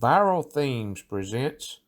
Viral Themes presents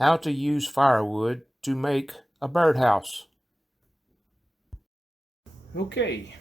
How to Use Firewood to Make a Birdhouse. Okay,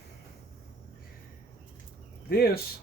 this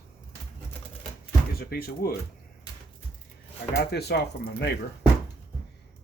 is a piece of wood. I got this off of my neighbor.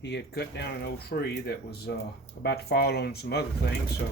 He had cut down an old tree that was about to fall on some other things, so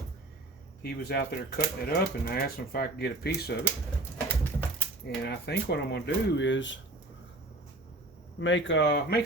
he was out there cutting it up, and I asked him if I could get a piece of it. And I think what I'm going to do is make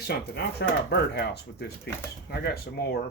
something. I'll try a birdhouse with this piece. I got some more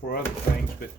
for other things, but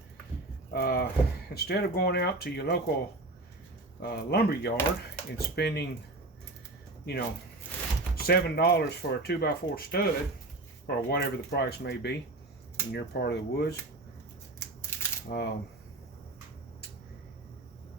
instead of going out to your local lumber yard and spending, $7 for a 2x4 stud, or whatever the price may be in your part of the woods,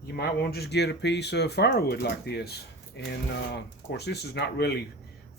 you might want to just get a piece of firewood like this. And of course, this is not really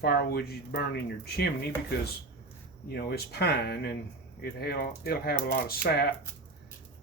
firewood you'd burn in your chimney, because it's pine, and it'll have a lot of sap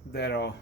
that'll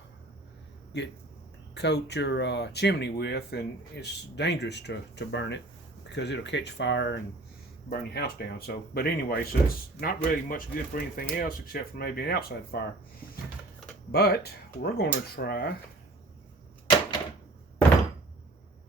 coat your chimney with, and it's dangerous to burn it because it'll catch fire and burn your house down. So, but anyway, so it's not really much good for anything else except for maybe an outside fire. But we're going to try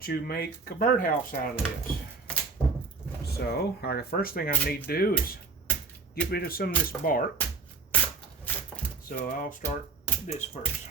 to make a birdhouse out of this. So, the first thing I need to do is get rid of some of this bark. So I'll start this first.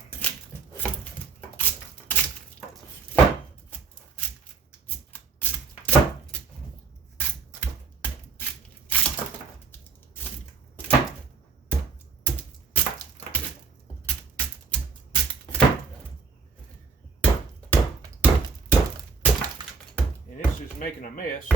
And this is making a mess.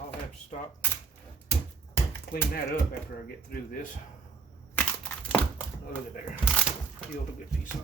I'll have to stop, clean that up after I get through this. Oh, look at there. Peeled a good piece off.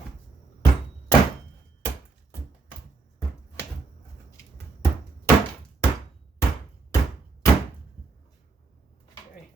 Okay.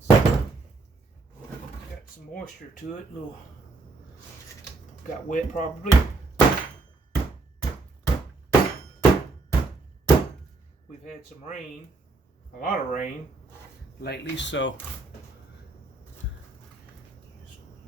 So, got some moisture to it. Got wet probably. We've had some rain, a lot of rain lately, so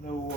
no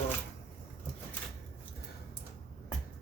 so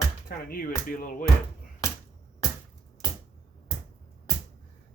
I kind of knew it'd be a little wet.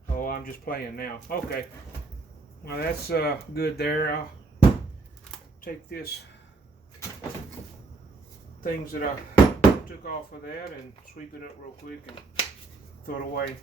Oh, I'm just playing now. Okay, well, that's good there. I'll take this things that I took off of that and sweep it up real quick and throw it away.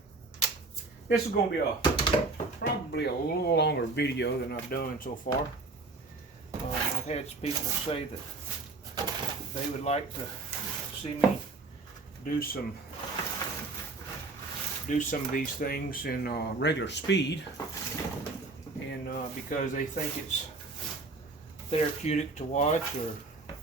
This is going to be probably a little longer video than I've done so far. I've had some people say that they would like to see me do some of these things in regular speed, and because they think it's therapeutic to watch or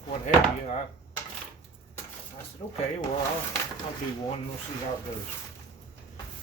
what have you. I said, okay, well, I'll do one and we'll see how it goes.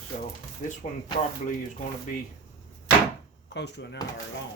So this one probably is going to be close to an hour long.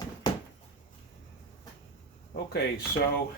Okay, so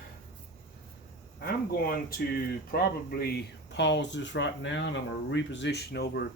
I'm going to probably pause this right now, and I'm going to reposition over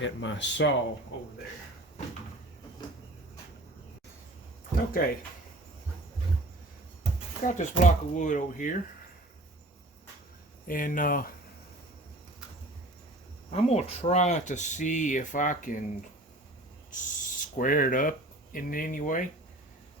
at my saw over there. Okay, got this block of wood over here. And I'm going to try to see if I can square it up in any way.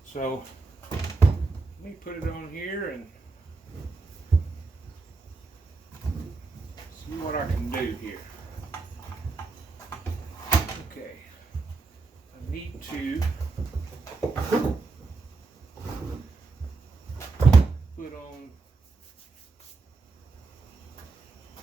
So let me put it on here and see what I can do here. Okay, I need to put on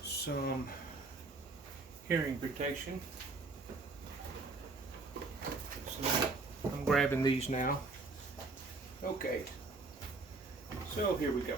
some hearing protection. So I'm grabbing these now. Okay, so here we go.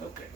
Okay.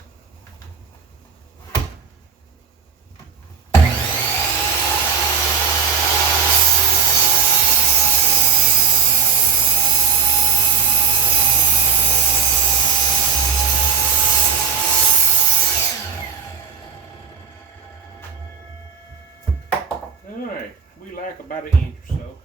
about an inch or so.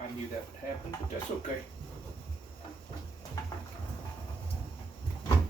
I knew that would happen, but that's okay. Turn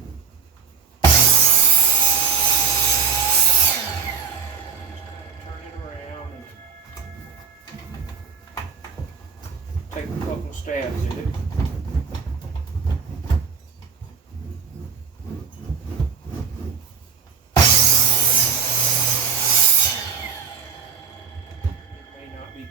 it around and take a couple of stabs at it.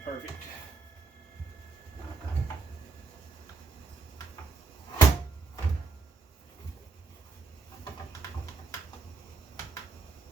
Perfect.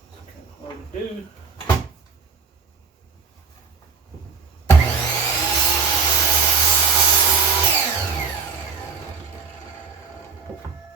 It's kind of hard to do.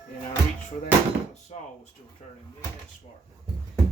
And I reached for that when the saw was still turning. Isn't that smart?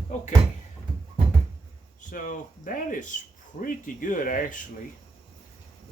Okay. So that is pretty good, actually.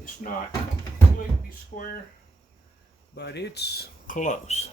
It's not completely square, but it's close.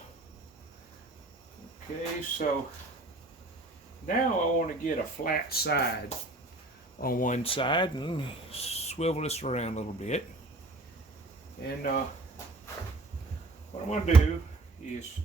Okay, so now I want to get a flat side on one side and swivel this around a little bit. And what I'm going to do is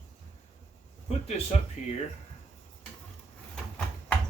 put this up here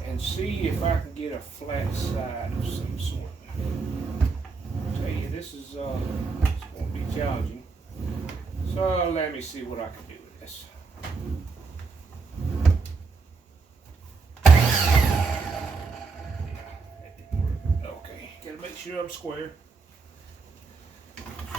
and see if I can get a flat side of some sort. I'll tell you, this is it's going to be challenging. So let me see what I can do with this. Yeah, that didn't work. Okay, gotta make sure I'm square.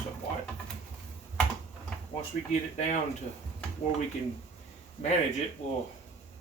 Somewhat. Once we get it down to where we can manage it, we'll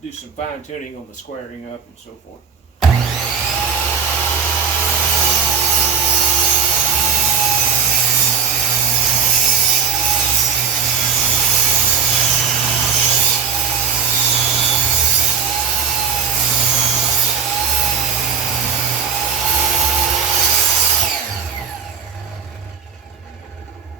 do some fine tuning on the squaring up and so forth.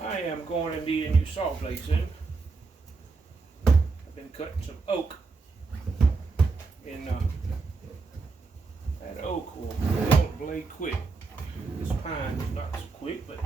I am going to need a new saw blade soon. I've been cutting some oak, and that oak will hold the blade quick. This pine is not so quick, but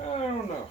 I don't know.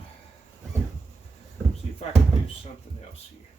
See if I can do something else here.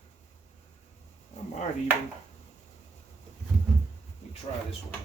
I might even, let me try this one now.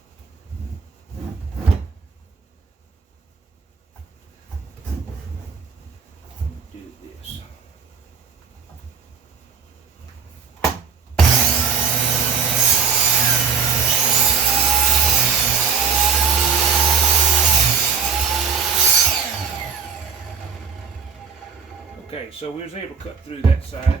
Okay, so we was able to cut through that side.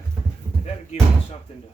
That'll give me something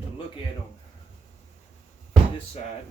to look at on this side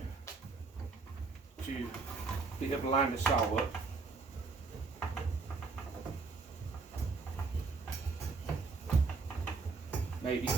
to be able to line the saw up. Maybe.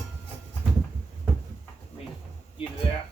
Let me get it out.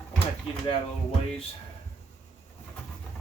I'm gonna have to get it out a little ways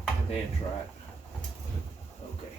and then try it. Okay.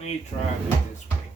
Let me try it this way.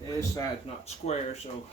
This side's not square, so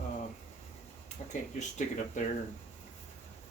I can't just stick it up there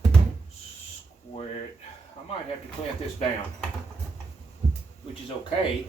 and square it. I might have to clamp this down, which is okay.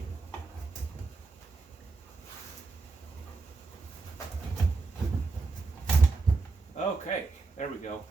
Okay, there we go.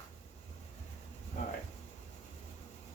Alright,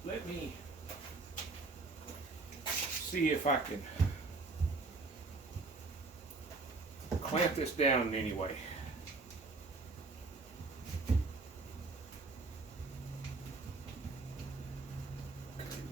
let me see if I can clamp this down anyway.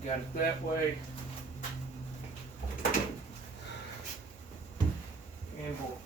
got it that way. And we'll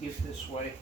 get it this way.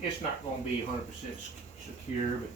It's not going to be 100% secure, but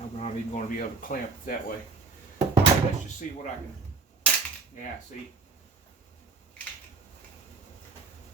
I'm not even going to be able to clamp it that way. Alright, let's just see what I can. Yeah, see?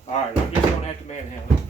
Alright, I'm just going to have to manhandle it.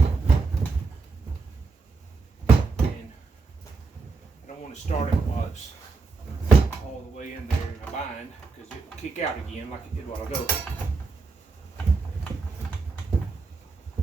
And I don't want to start it while it's all the way in there in a bind, because it will kick out again like it did a while ago.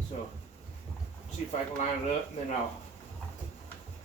So, see if I can line it up, and then I'll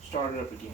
start it up again.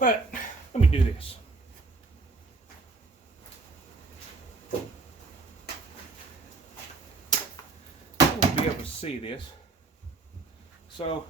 But let me do this. I want to be able to see this. So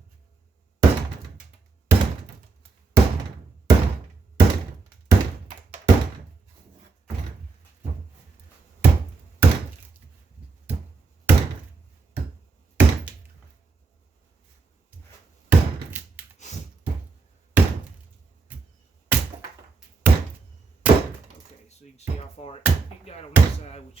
so you can see how far it got on this side, which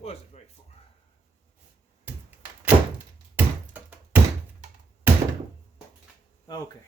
wasn't very far. Okay,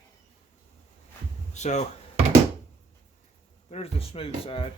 so there's the smooth side.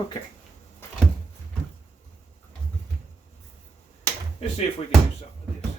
Okay. Let's see if we can do something with this.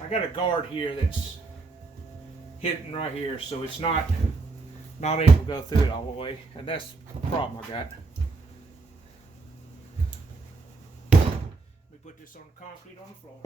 I got a guard here that's hidden right here, so it's not able to go through it all the way, and that's the problem I got. Let me put this on the concrete on the floor.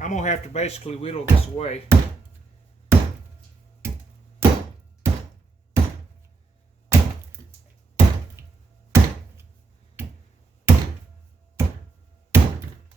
I'm gonna have to basically whittle this away.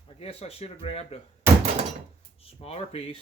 I guess I should have grabbed a smaller piece.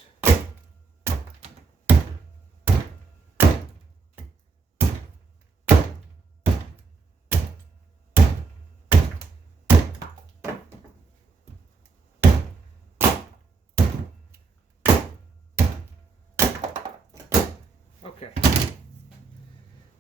Okay.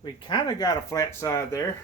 We kind of got a flat side there.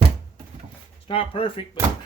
It's not perfect, but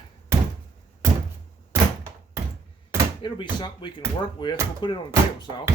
it'll be something we can work with. We'll put it on the table saw.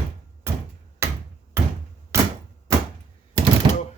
So,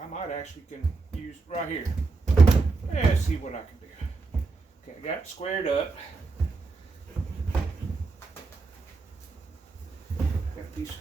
I might actually can use right here. Let's see what I can do. Okay, I got it squared up. Got a piece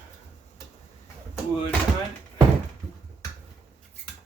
of wood behind it.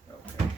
Okay.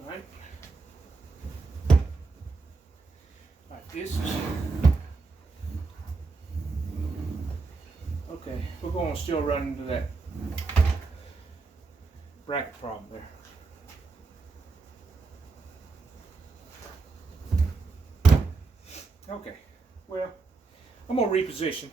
Alright. Like this. Okay, we're going to still run into that bracket problem there. Okay, well, I'm going to reposition.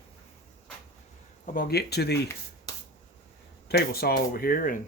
I'm going to get to the table saw over here and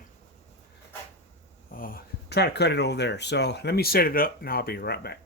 try to cut it over there. So let me set it up and I'll be right back.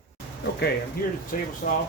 Okay, I'm here at the table saw.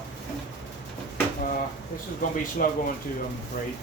This is going to be slow going too, I'm afraid,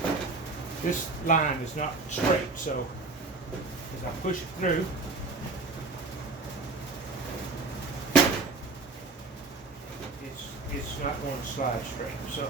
because this line is not straight, so as I push it through, it's not going to slide straight. So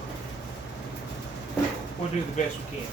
we'll do the best we can.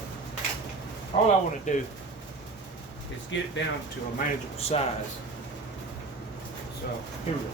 All I want to do is get it down to a manageable size. So here we go.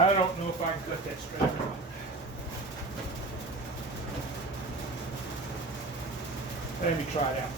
I don't know if I can cut that straight or not. Let me try it out.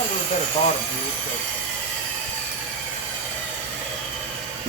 Got a little better bottom here, so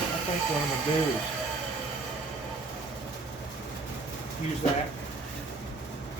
I think what I'm going to do is use that,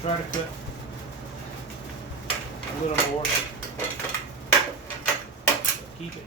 try to cut a little more, keep it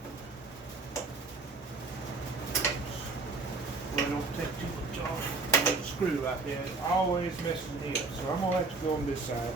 where I don't take too much off the screw right there. It always messes me up, so I'm going to have to go on this side.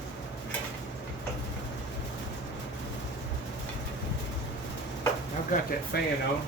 I've got that fan on.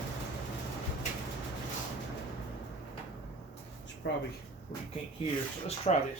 It's probably what you can't hear, so let's try this.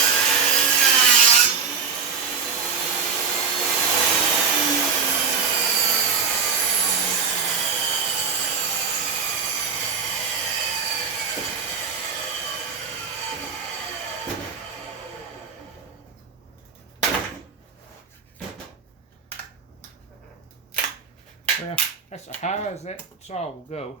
Well, that's as high as that saw will go,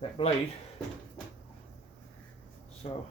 that blade. So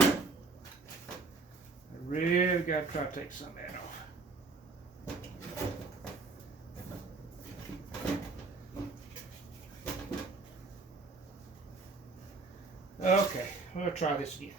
I really got to try to take some of that off. Okay, we'll try this again.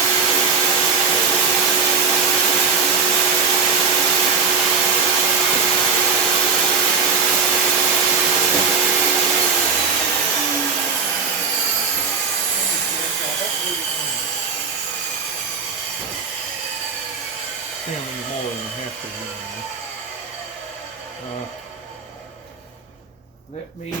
let me try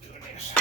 doing this.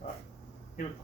All right, here we go.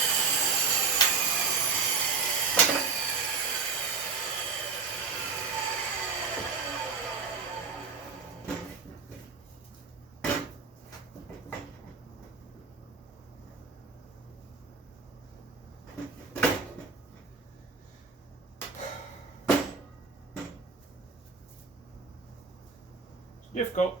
Difficult.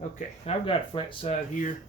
Okay, I've got a flat side here,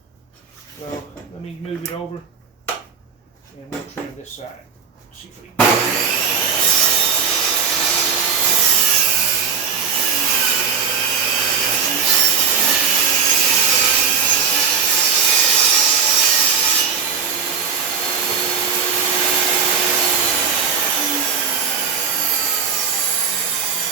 so let me move it over and we'll trim this side. See if we can get it.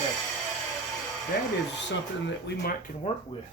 Okay, that is something that we might can work with,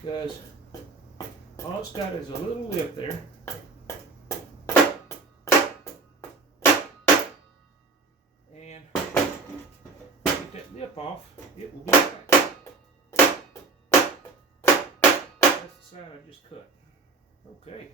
because all it's got is a little lip there, and get that lip off, it will be flat. That's the side I just cut. Okay,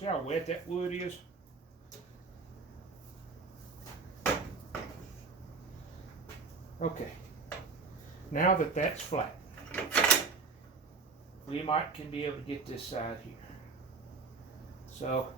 see how wet that wood is? Okay, now that that's flat, we can be able to get this side here. So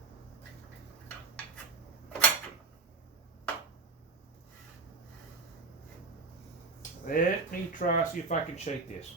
let me try, see if I can shake this.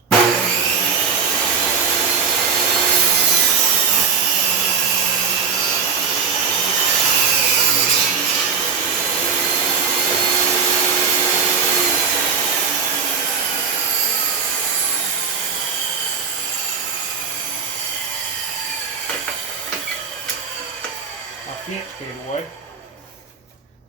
Fence came away,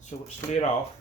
so it slid off.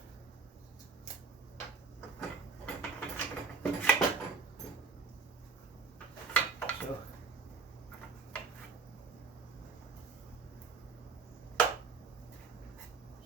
So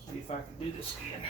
see if I can do this again.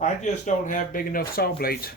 I just don't have big enough saw blades.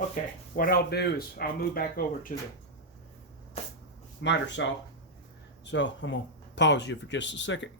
Okay, what I'll do is I'll move back over to the miter saw. So I'm gonna pause you for just a second.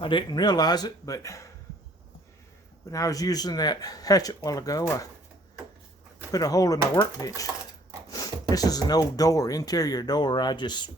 I didn't realize it, but when I was using that hatchet a while ago, I put a hole in my workbench. This is an old door, interior door. I just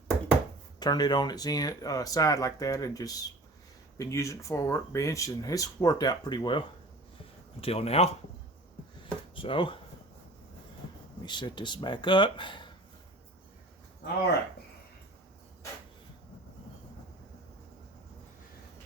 turned it on its side like that and just been using it for a workbench, and it's worked out pretty well until now. So let me set this back up. All right,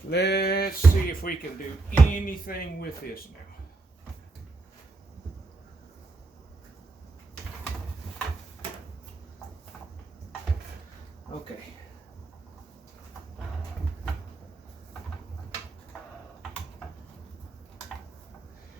let's see if we can do anything with this now. Okay.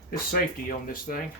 There's safety on this thing.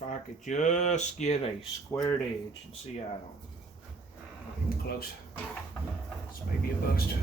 if I could just get a squared edge and see, I don't, not even close. This may be a bust.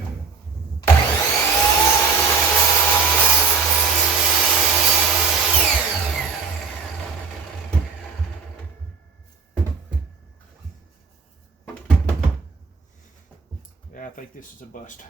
Yeah, I think this is a bust.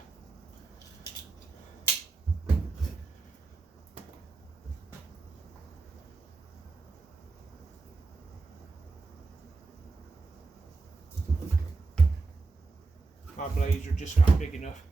My blades are just not big enough.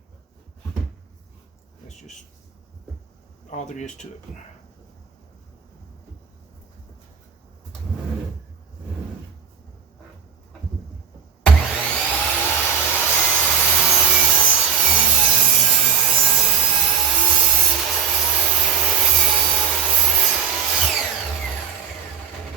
That's just all there is to it.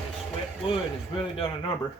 This wet wood has really done a number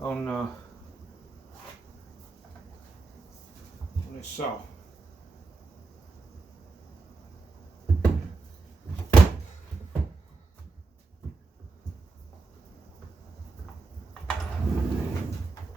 on this saw.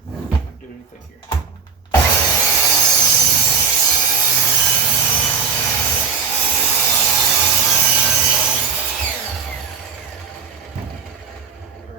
Not doing anything here.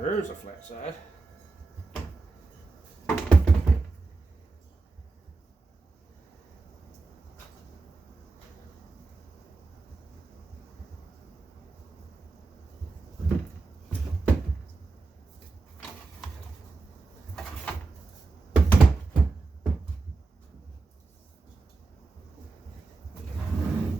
There's a flat side.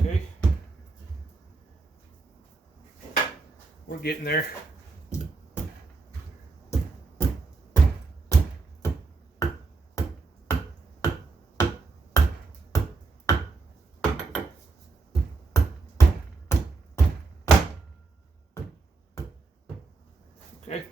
Okay, we're getting there. Okay,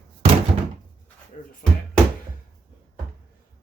there's a flat.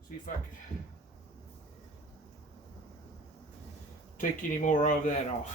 See if I can take any more of that off.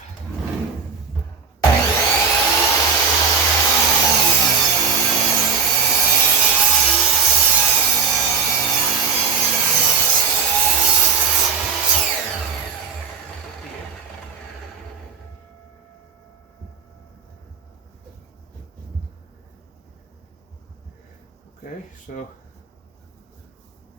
Okay, so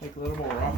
take a little more off.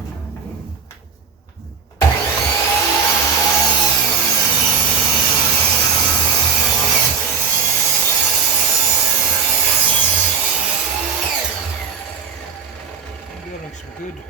Some good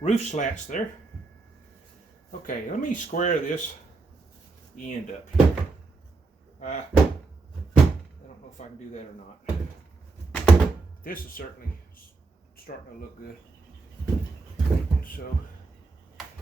roof slats there. Okay, let me square this end up here. I don't know if I can do that or not. This is certainly starting to look good. So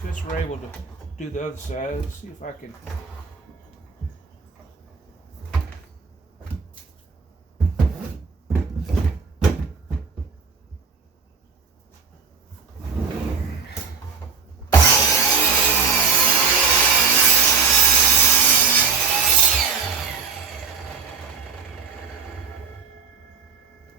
since we're able to do the other side, let's see if I can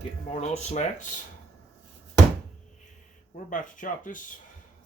get more little slats. We're about to chop this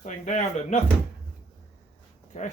thing down to nothing. Okay.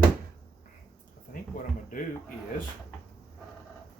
I think what I'm going to do is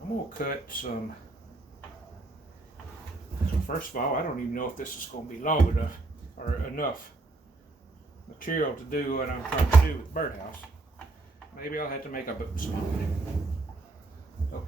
I'm going to cut some. So first of all, I don't even know if this is going to be long enough or enough material to do what I'm trying to do with Birdhouse. Maybe I'll have to make a boot smaller. Okay.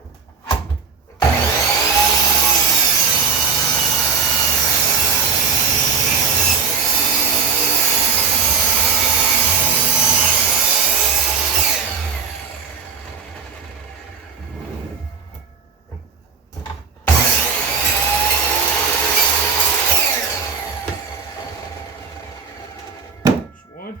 One.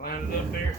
Line it up there.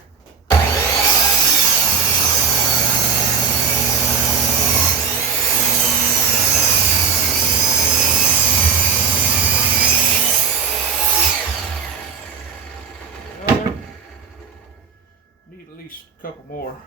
Need at least a couple more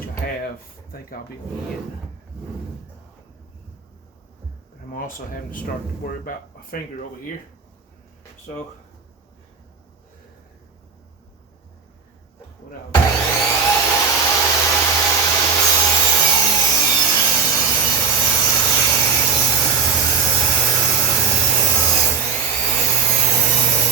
to have. I think I'll be able to get. But I'm also having to start to worry about my finger over here. So what I'll do.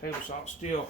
Table saw still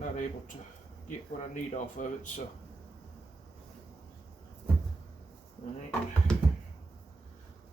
not able to get what I need off of it, so I'd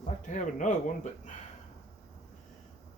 like to have another one, but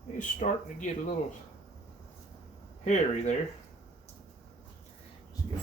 it's starting to get a little hairy there. See if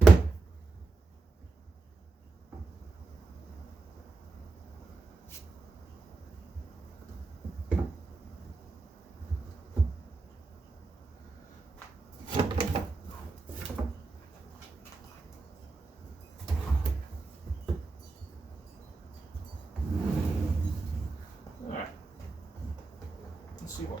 see what.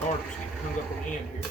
Hard to get hung up on the end here.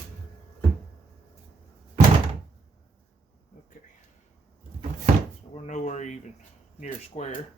We're nowhere even near square.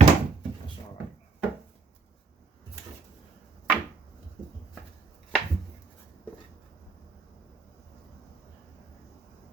That's all right.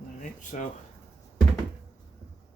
All right, so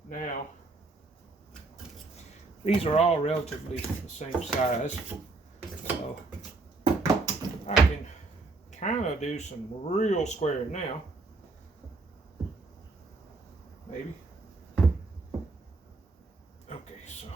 now these are all relatively the same size, so I can kind of do some real square now. Maybe. Okay, so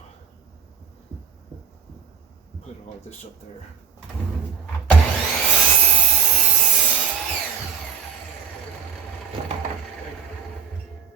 put all this up there.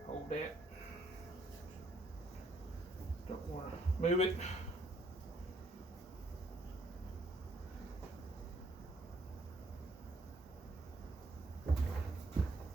Hold that. Don't want to move it.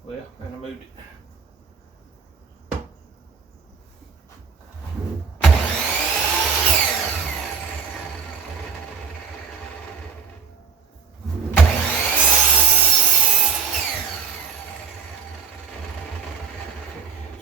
Well, and I moved it.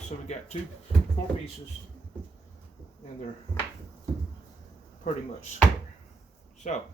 So we got 4 pieces, and they're pretty much square. So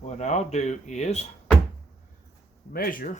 what I'll do is measure,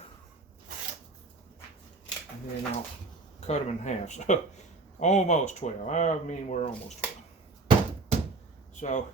and then I'll cut them in half. So almost 12. I mean, we're almost 12. So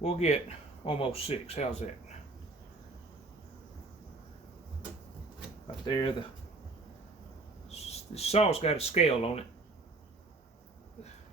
we'll get almost 6. How's that? Up there, the saw's got a scale on it.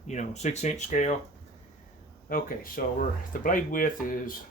You know, 6-inch scale. Okay, so the blade width is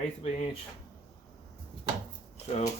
1/8 of an inch. So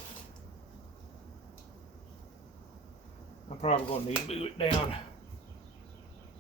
I'm probably going to need to move it down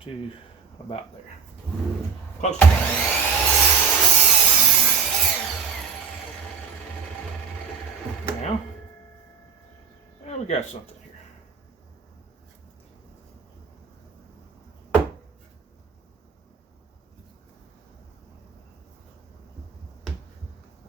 to about there. Close to that. Now we got something here.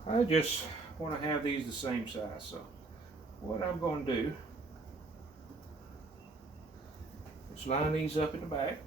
I just want to have these the same size, so what I'm going to do is line these up in the back.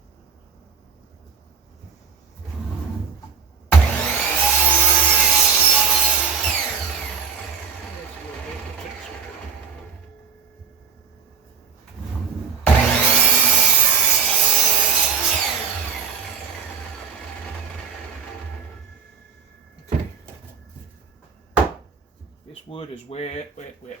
This wood is wet, wet, wet,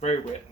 very wet.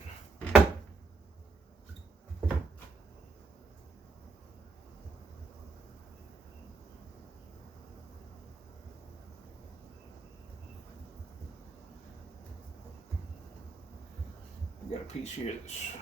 We got a piece here that's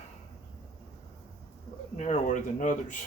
narrower than others.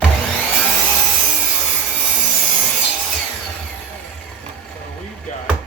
So we've got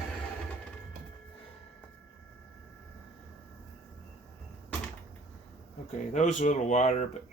okay, those are a little wider, but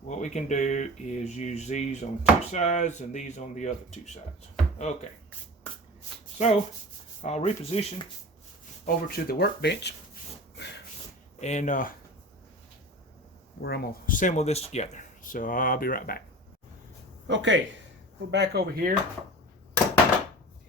what we can do is use these on two sides and these on the other two sides. Okay, so I'll reposition over to the workbench and where I'm going to assemble this together. So I'll be right back. Okay, we're back over here,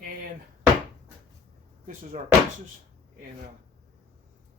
and this is our pieces. And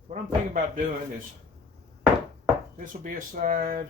what I'm thinking about doing is this will be a side,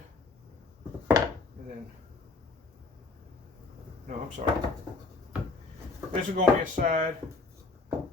and then no, I'm sorry. This is going to be a side, and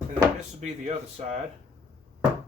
then this will be the other side, and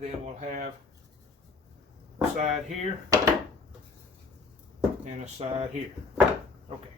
then we'll have a side here and a side here. Okay,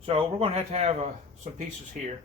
so we're going to have some pieces here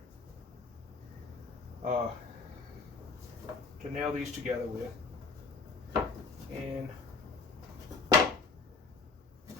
to nail these together with, and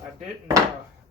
I didn't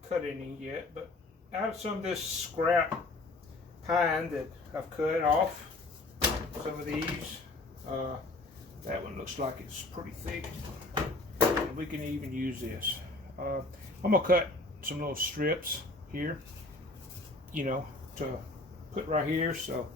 cut any yet, but out of some of this scrap pine that I've cut off, some of these, that one looks like it's pretty thick, and we can even use this. I'm gonna cut some little strips here, you know, to put right here. So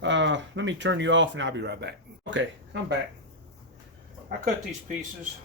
let me turn you off and I'll be right back. Okay, I'm back. I cut these pieces.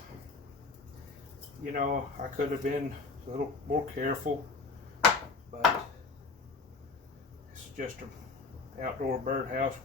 You know, I could have been a little more careful, but it's just an outdoor birdhouse.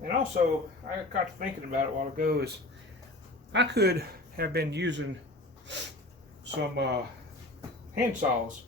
And also, I got to thinking about it a while ago, is I could have been using some hand saws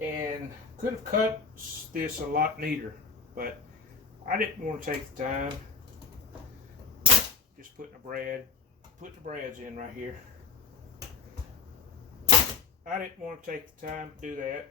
and could have cut this a lot neater, but I didn't want to take the time. Just putting the brads in right here. I didn't want to take the time to do that.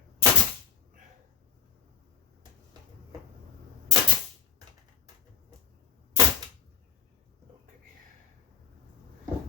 Okay,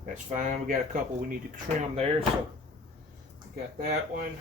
that's fine. We got a couple we need to trim there, so we got that one.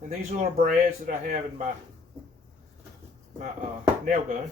And these little brads that I have in my nail gun.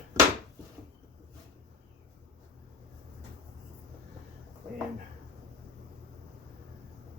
And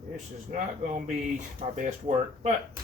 this is not going to be my best work, but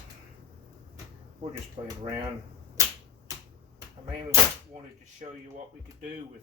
we'll just play it around. I mainly wanted to show you what we could do with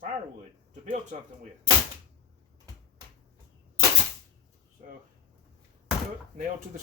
firewood to build something with. So, nail to the...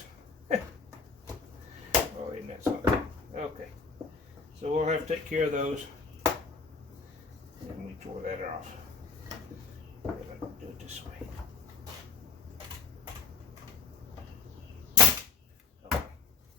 Oh, isn't that something? Okay. So we'll have to take care of those. And we tore that off. We're going to do it this way. Okay.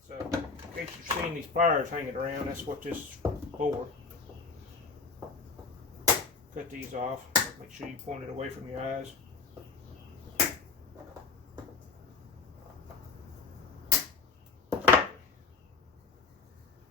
So, in case you've seen these pliers hanging around, that's what this is for. Cut these off. Make sure you point it away from your eyes.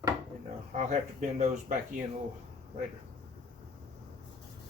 And I'll have to bend those back in a little later.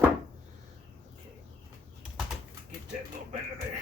Okay. Get that little bender there.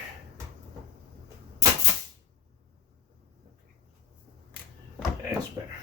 Okay. That's better.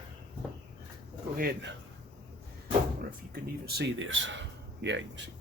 Go ahead. I wonder if you can even see this. Yeah, you can see.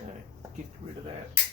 All right, get rid of that.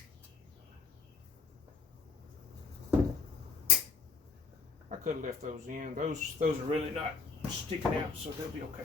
I could have left those in. Those are really not sticking out, so they'll be okay.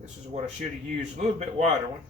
This is what I should have used, a little bit wider one.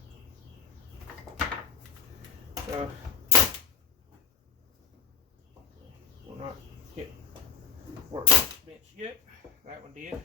So we're not hit workbench yet. That one did.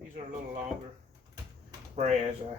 These are a little longer brads. I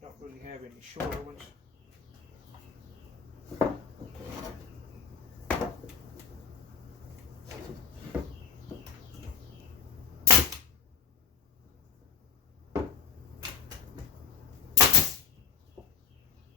don't really have any shorter ones. I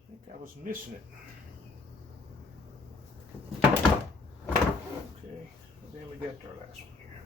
think I was missing it. Okay, and then we got our last one here.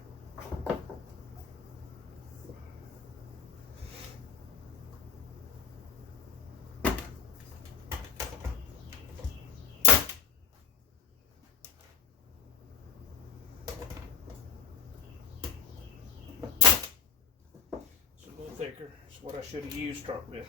Thicker. It's what I should have used to start with.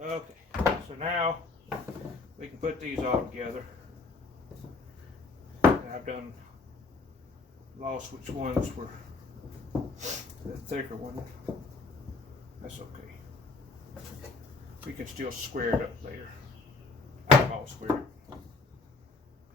Okay, so now we can put these all together. And I've lost which ones were the thicker one. That's okay. We can still square it up later. I'll square it.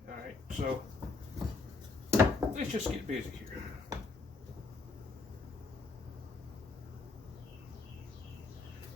Alright, so let's just get busy here.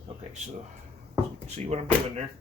Okay, so you can see what I'm doing there.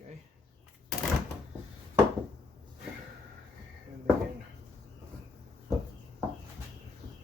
Okay. And then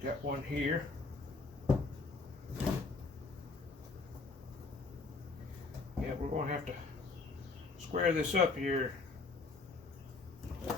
got one here. We're going to have to square this up here.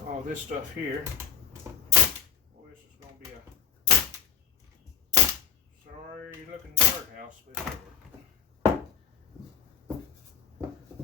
All this stuff here. Well, this is going to be a sorry looking birdhouse, but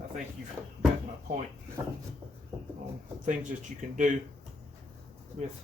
I think you've got my point on things that you can do with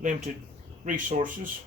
limited resources.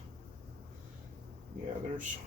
Yeah, there's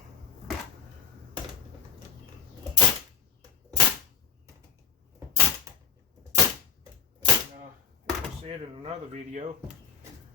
said in another video,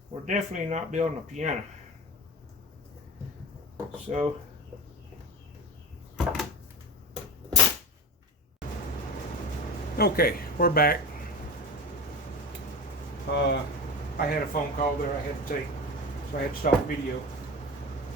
we're definitely not building a piano. So okay, we're back. I had a phone call there I had to take, so I had to stop the video.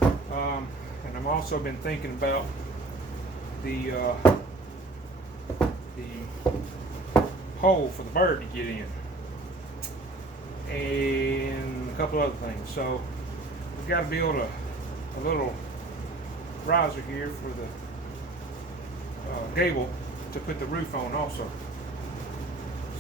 And I've also been thinking about the hole for the bird to get in, and a couple other things. So we've got to build a little riser here for the gable to put the roof on also.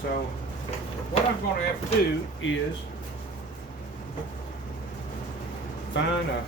So what I'm going to have to do is find a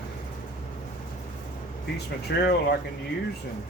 piece of material I can use and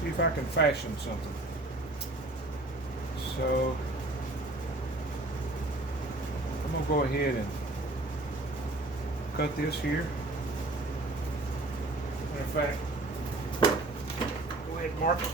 see if I can fashion something. So I'm going to go ahead and cut this here. Matter of fact, go ahead and mark it.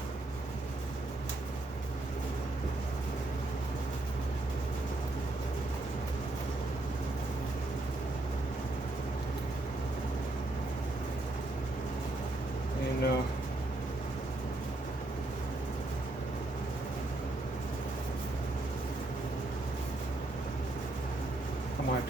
And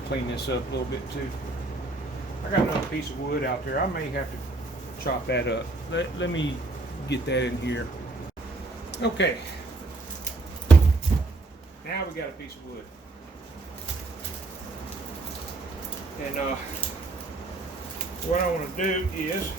clean this up a little bit too. I got another piece of wood out there. I may have to chop that up. Let me get that in here. Okay. Now we got a piece of wood. And what I want to do is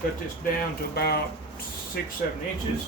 cut this down to about 6-7 inches.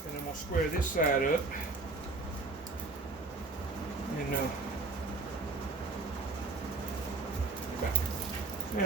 And I'm going to square this side up. And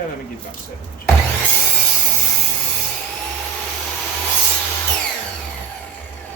let me get about 7 inches.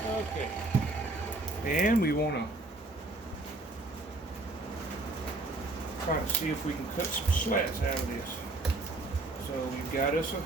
Okay. And we want to try to see if we can cut some slats out of this. So we've got us a,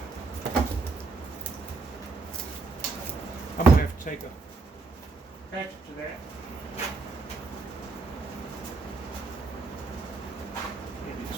I'm going to have to take a hatchet to that. It is.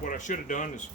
What I should have done is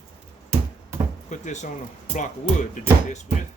put this on a block of wood to do this with.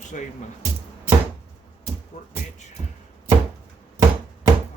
Save my workbench. I'll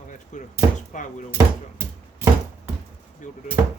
have to put a piece of plywood over it or something. Build it up.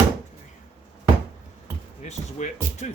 Okay. This is wet too.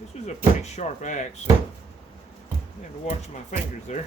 This is a pretty sharp axe, so I have to watch my fingers there.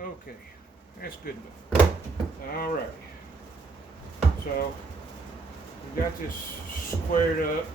Okay, that's good enough. Alright. So, we got this squared up,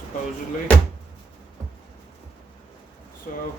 supposedly. So,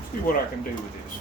let's see what I can do with this.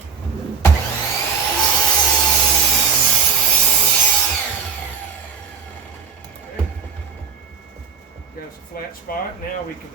Got us a flat spot. Now we can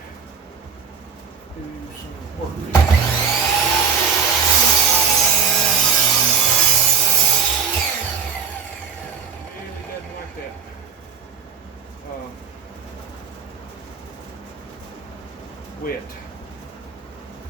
do some work. Really doesn't like that. Wet.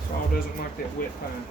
Saw doesn't like that wet pine.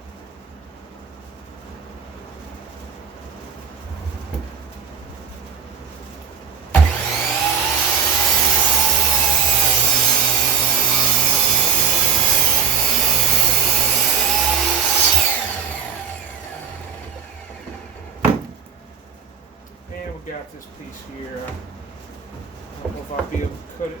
And we got this piece here. I don't know if I'll be able to cut it.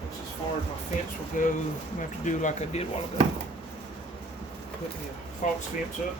That's as far as my fence will go. I'm going to have to do like I did a while ago. Put the false fence up.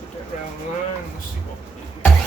Put that right on the line. Let's see what we do here.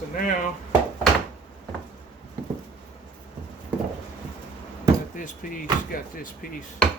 So now, got this piece, got this piece. I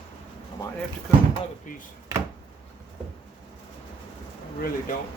might have to cut another piece. I really don't.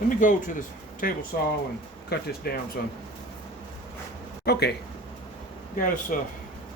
Let me go to the table saw and cut this down some. Okay, got us a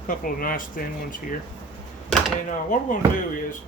couple of nice thin ones here. And what we're going to do is,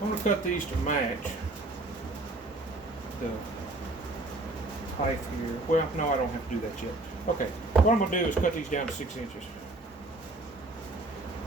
I'm going to cut these to match the height here. Well, no, I don't have to do that yet. Okay, what I'm going to do is cut these down to 6 inches.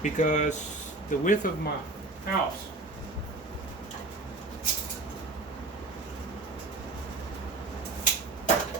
Because the width of my house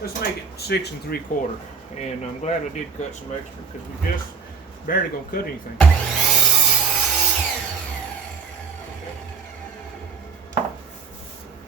let's make it 6 3/4. And I'm glad I did cut some extra because we just barely going to cut anything.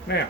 Now,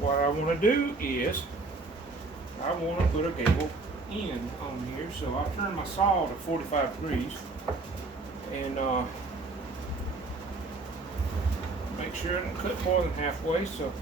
what I want to do is I want to put a gable end on here, so I'll turn my saw to 45 degrees and make sure I don't cut more than halfway. So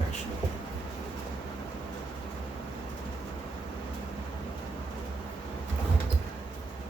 actually,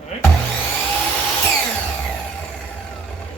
alright, and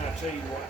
I tell you what,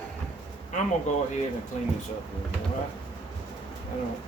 I'm gonna go ahead and clean this up a little more. I don't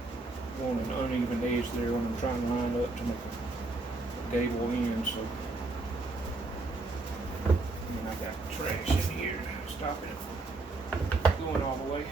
want an uneven edge there when I'm trying to line up to make a gable end. So, and I got trash in here stopping it from going all the way.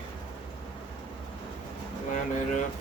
Line that up.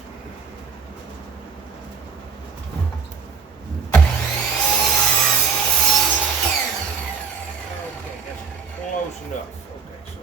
Okay, that's close enough. Okay, so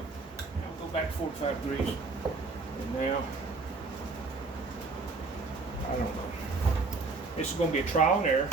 I'll go back 45 degrees, and now I don't know. This is going to be a trial and error.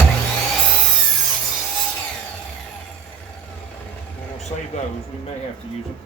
We'll save those. We may have to use them.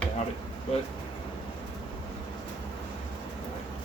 I doubt it, but.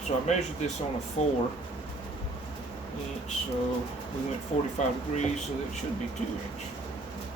So I measured this on a 4 inch, so we went 45 degrees, so it should be 2 inch,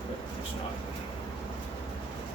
but it's not,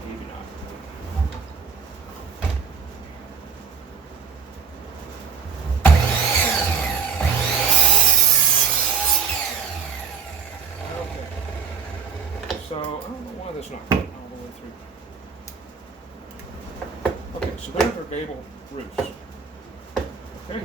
maybe not. Okay, so I don't know why that's not cutting all the way through. Okay, so there's our gable roofs. Okay,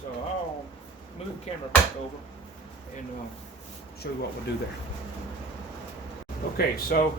so I'll move the camera back over and show you what we'll do there. Okay, so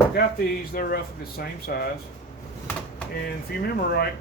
I got these, they're roughly the same size. And if you remember right,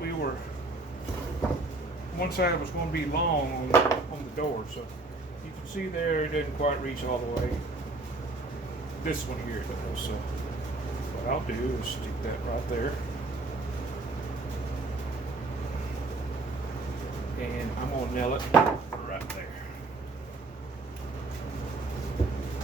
one side was going to be long on the door. So you can see there, it didn't quite reach all the way. This one here it does. So what I'll do is stick that right there. And I'm going to nail it right there.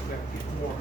Gotta get more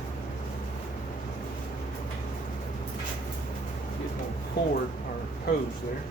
cord or hose there.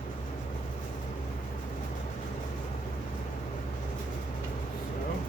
So,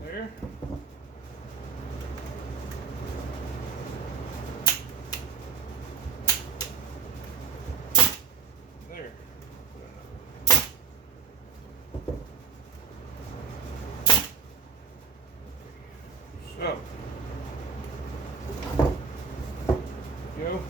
there. There. So, go.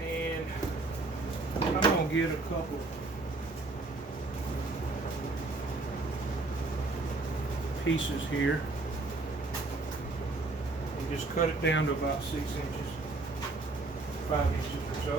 And I'm going to get a couple pieces here and just cut it down to about 6 inches, 5 inches or so.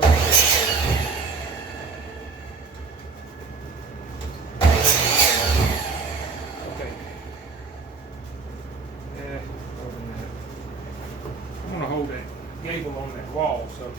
Gable on that wall, so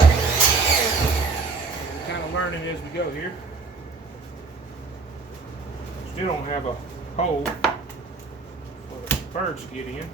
we're kind of learning as we go here. Still don't have a hole for the birds to get in.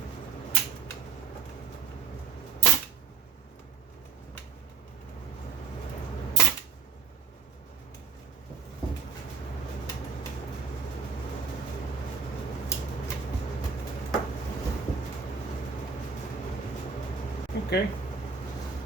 Okay,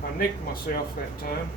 I nicked myself that time,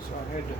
so I had to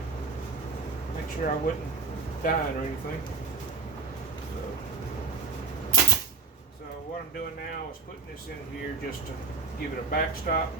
make sure I wasn't dying or anything. So what I'm doing now is putting this in here just to give it a backstop.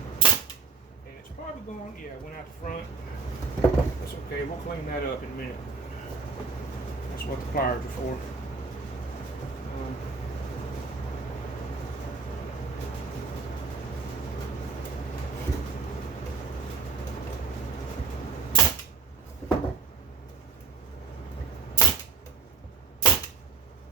And it's probably going, yeah, it went out the front. That's okay, we'll clean that up in a minute. That's what the pliers are for.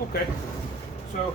Okay, so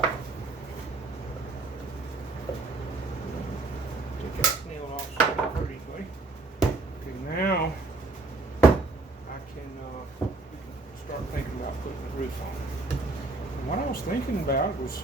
thinking about was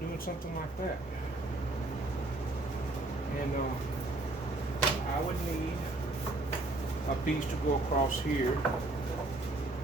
doing something like that. And I would need a piece to go across here,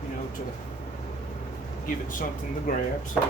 you know, to give it something to grab. So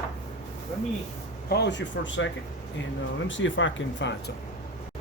let me pause you for a second and let me see if I can find something.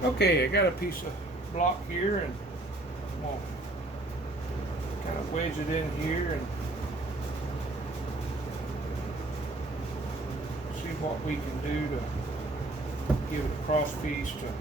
Okay, I got a piece of block here, and I'm gonna kind of wedge it in here and see what we can do to give it a cross piece to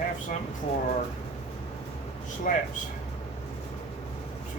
have something for our slats to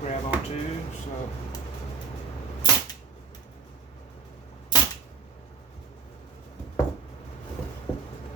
grab onto. So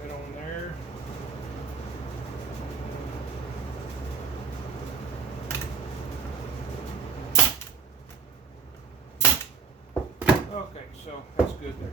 that on there. Okay, so that's good there.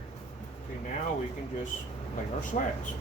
Okay, now we can just lay our slats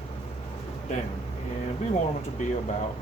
down, and we want them to be about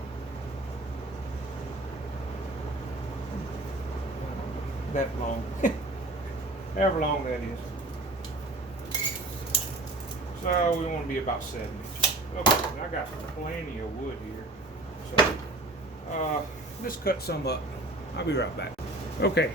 that long, however long that is. So we want to be about 7 inches. Okay, and I got plenty of wood here, so let's cut some up. I'll be right back. Okay,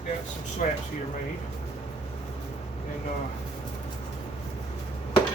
I've got some slats here made, and they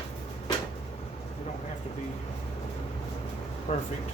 don't have to be perfect.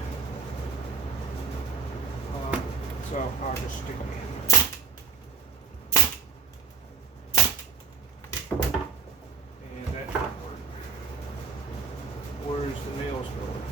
So I'll just stick them in. And that should work. Where's the nails going?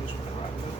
This one right there.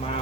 My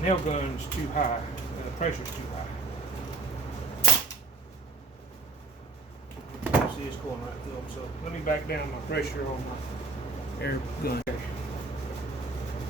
nail gun's too high. The pressure's too high. See, it's going right through them. So let me back down my pressure on my air gun.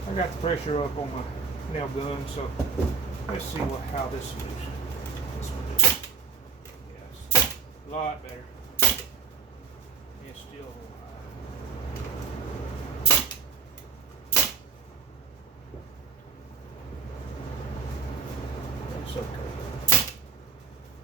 I got the pressure up on my nail gun, so let's see how this moves. This one is, yes, a lot better. It's still a little high. That's okay.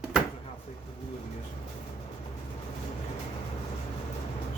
Depends on how thick the wood is.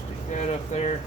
Stick that up there.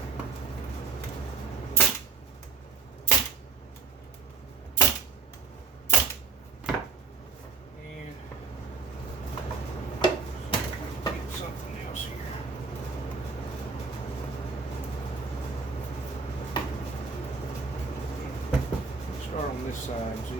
Start on this side and see.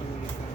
Do anything.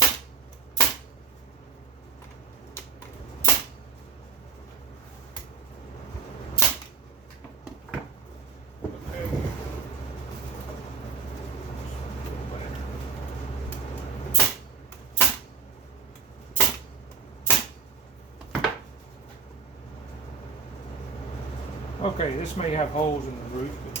Okay, this may have holes in the roof, but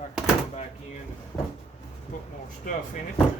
I can come back in and put more stuff in it. So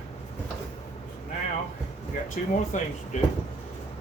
now we got 2 more things to do.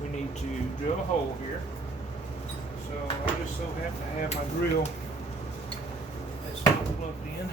We need to drill a hole here. So I just so happen to have my drill that's not plugged in.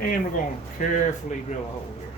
And we're going to carefully drill a hole here.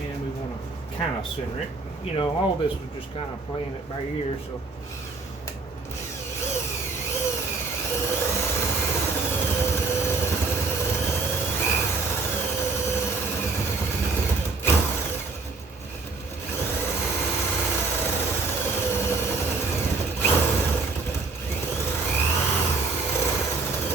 And we want to kind of center it. You know, all this was just kind of playing it by ear, so.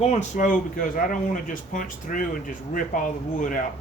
going slow because I don't want to just punch through and just rip all the wood out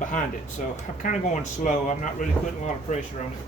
behind it. So I'm kind of going slow. I'm not really putting a lot of pressure on it.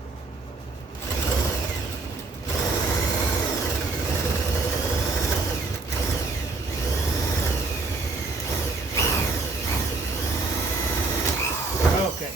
Okay.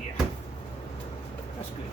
Yeah. That's good.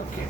Okay.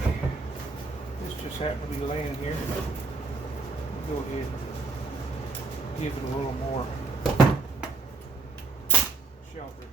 This just happened to be laying here. Go ahead and give it a little more shelter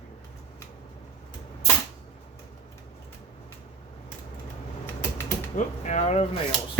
here. Oop, out of nails.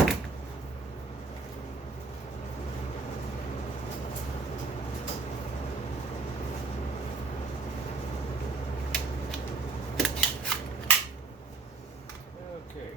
Okay.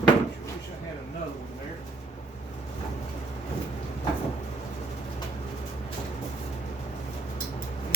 Wish I had another one there.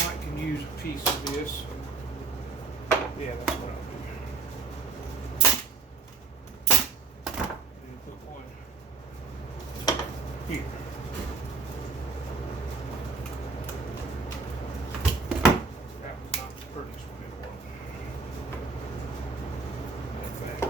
Might can use a piece of this. Yeah, that's what I'll do. And put one here. That was not the prettiest one in the world. In fact,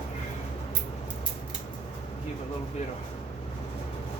give a little bit of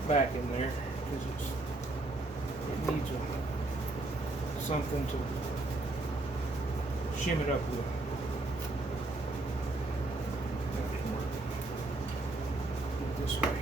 back in there because it needs something to shim it up with. That didn't work. Do it this way.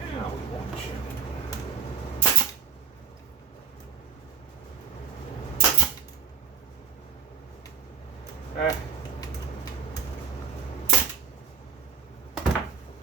And now we want to shim it.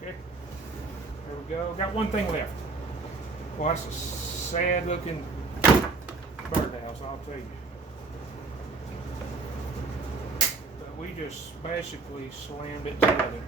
Okay, there we go. Got one thing left. Well, that's a sad looking birdhouse, I'll tell you. But we just basically slammed it together.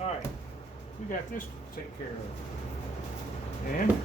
Alright, we got this to take care of. And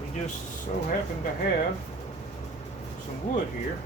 we just so happen to have some wood here,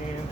and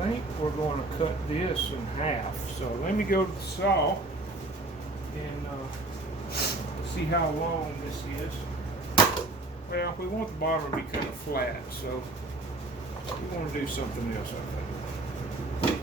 I think we're going to cut this in half. So let me go to the saw and see how long this is. Well, we want the bottom to be kind of flat, so we want to do something else, I think.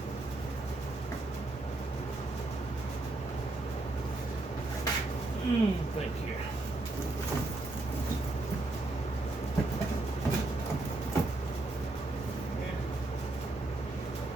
Thank you.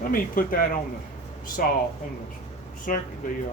Let me put that on the saw, on the circuit, the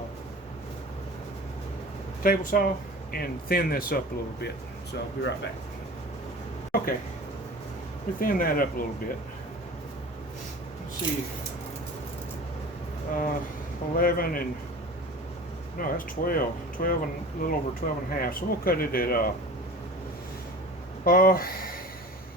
table saw, and thin this up a little bit. So I'll be right back. Okay, we thin that up a little bit. Let's see, 11 and no, that's 12. 12 and a little over 12 and a half. So we'll cut it at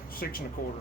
6 1/4,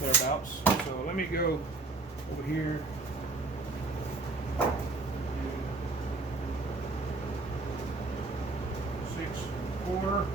thereabouts. So let me go over here. 6 1/4.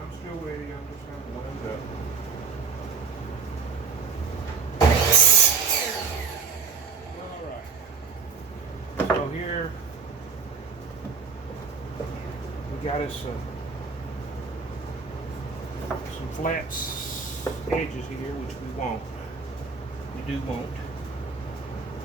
I'm still waiting. I'm just going to wind up. So here we got us some flat edges here, which we want. We do want.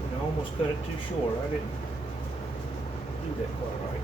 And I almost cut it too short. I didn't do that quite right.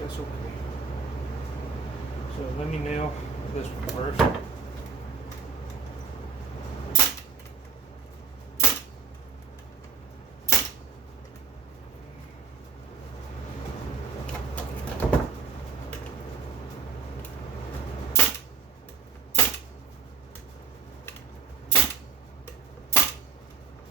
That's okay. So let me nail this one first.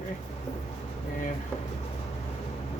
Okay, and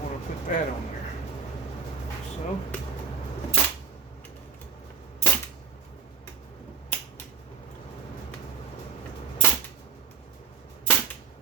want to put that on there. So.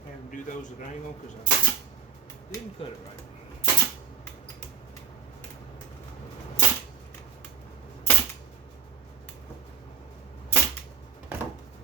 And do those at an angle because I didn't cut it right.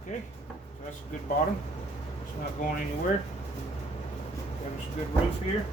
Okay, so that's a good bottom. It's not going anywhere. Got us a good roof here.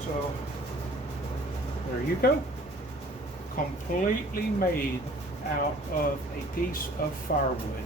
So there you go. Completely made out of a piece of firewood.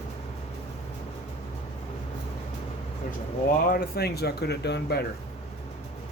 There's a lot of things I could have done better,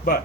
but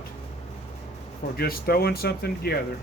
for just throwing something together,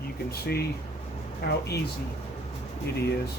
you can see how easy it is,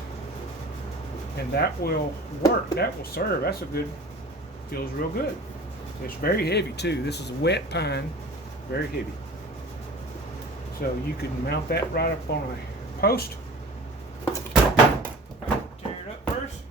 and that will work. That will serve. That's a good, feels real good. It's very heavy too. This is a wet pine, very heavy. So you can mount that right up on a post. Tear it up first,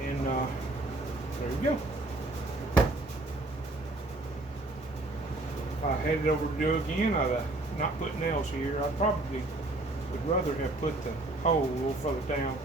and there you go. If I had it over to do again, I'd not put nails here. I probably would rather have put the hole a little further down.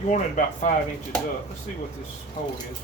You want it about 5 inches up. Let's see what this hole is.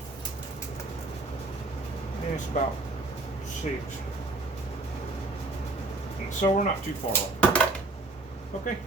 And it's about 6. So we're not too far off. Okay,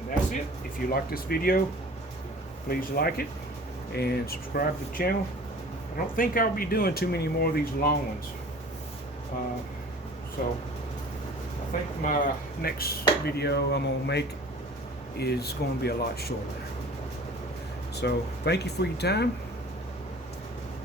and that's it. If you like this video, please like it and subscribe to the channel. I don't think I'll be doing too many more of these long ones. So I think my next video I'm gonna make is going to be a lot shorter. So thank you for your time,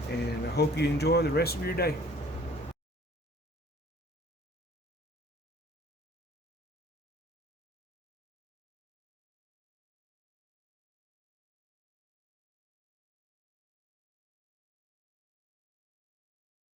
and I hope you enjoy the rest of your day.